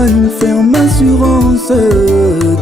foi, une ferme assurance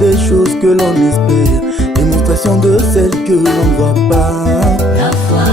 des choses que l'on espère, démonstration de celles que l'on ne voit pas. La foi,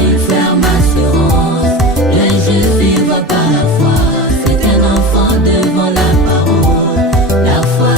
une ferme assurance. Le juste vivre par la foi, c'est un enfant devant la parole. La foi,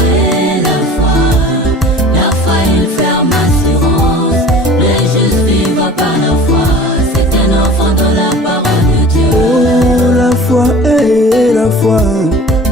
une ferme assurance. Le juste vivre par la foi, c'est un enfant dans la parole de Dieu. Oh,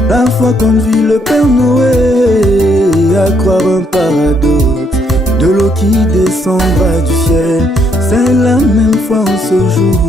la foi conduit le Père Noé à croire un paradoxe. De l'eau qui descendra du ciel, c'est la même foi en ce jour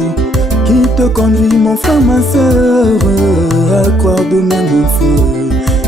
qui te conduit, mon frère, ma soeur, à croire de même un feu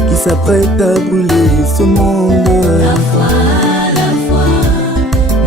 qui s'apprête à brûler ce monde.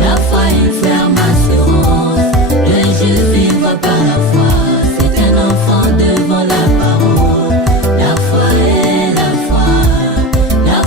La foi, une ferme assurance. Le juste vivre par la foi, c'est un enfant devant la parole. La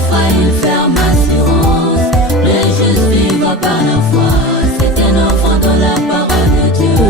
foi, une ferme assurance. Le juste vivre par la foi, c'est un enfant dans la parole de Dieu. Oh,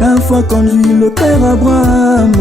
la foi conduit le Père Abraham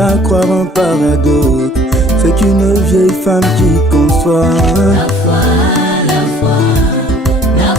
à croire un paradoxe. C'est qu'une vieille femme qui conçoit. La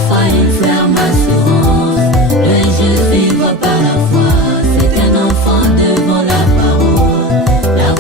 foi, une ferme assurance. Le juste vivre par la foi, c'est un enfant devant la parole. La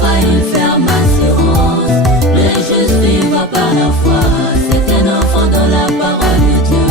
foi, une ferme assurance. Le juste vivre par la foi, c'est un enfant dans la parole de Dieu.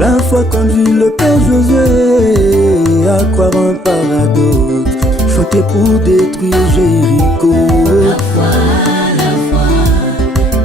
La foi conduit le Père Josué à croire un paradoxe, chanter pour détruire Jéricho.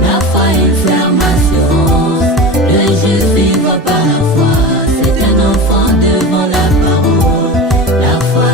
La foi, une ferme assurance. Le juste vivre par la foi, c'est un enfant devant la parole. La foi,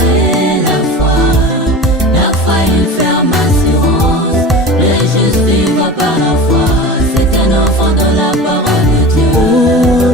une ferme assurance. Le juste vivre par la foi, c'est un enfant dans la parole de Dieu. Oh,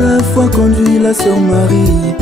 la foi conduit la sœur Marie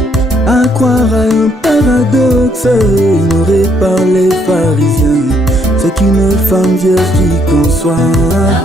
à croire à un paradoxe ignoré par les pharisiens. C'est qu'une femme vierge qui conçoit. La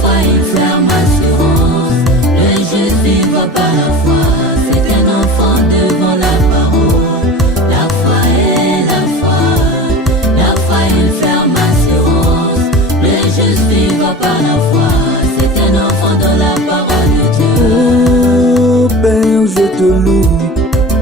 foi, une ferme assurance. Le juste vivre par la foi, c'est un enfant devant la parole. La foi, une ferme assurance. Le juste vivre par la foi, c'est un enfant dans la parole de Dieu. Oh Père, je te loue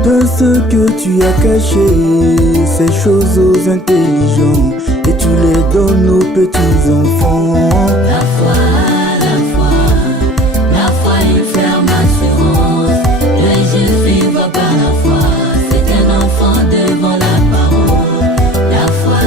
de ce que tu as caché, ces choses aux intelligents, et tu les donnes aux petits enfants. La foi, une ferme assurance. Le juste vivre par la foi, c'est un enfant devant la parole. La foi,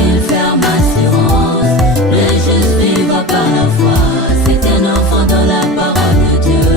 une ferme assurance. Le juste vivre par la foi, c'est un enfant dans la parole de Dieu.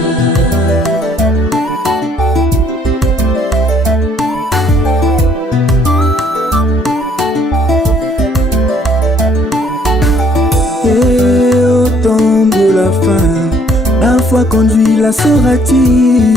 Et au temps de la fin, la foi conduit la Sorati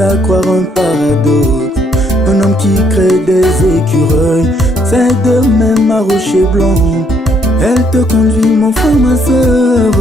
à croire un paradoxe. Un homme qui crée des écureuils, c'est de même à rocher blanc. Elle te conduit, mon frère, ma soeur,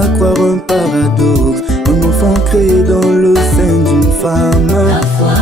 à croire un paradoxe. Un enfant créé dans le sein d'une femme. La foi,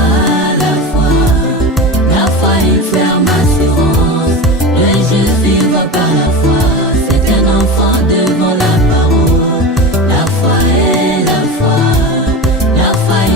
une ferme assurance. Le juste vivre par la foi, c'est un enfant devant la parole. La foi,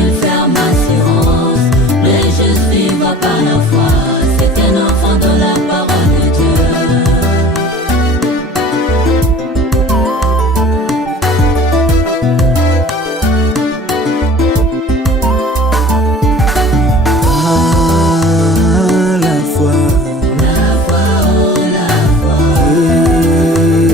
une ferme assurance. Le juste vivre par la foi, c'est un enfant dans la parole de Dieu.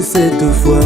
Cette foi,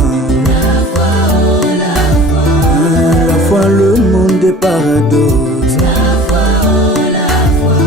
la foi, le monde des paradoxes. Oui,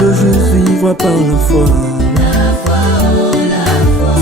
le juste vivre par la foi.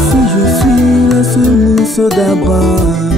Si je suis la semence d'Abraham,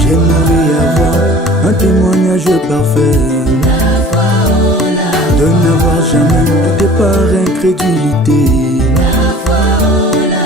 j'aimerais avoir un témoignage parfait de n'avoir jamais douté par incrédulité. La foi, oh, la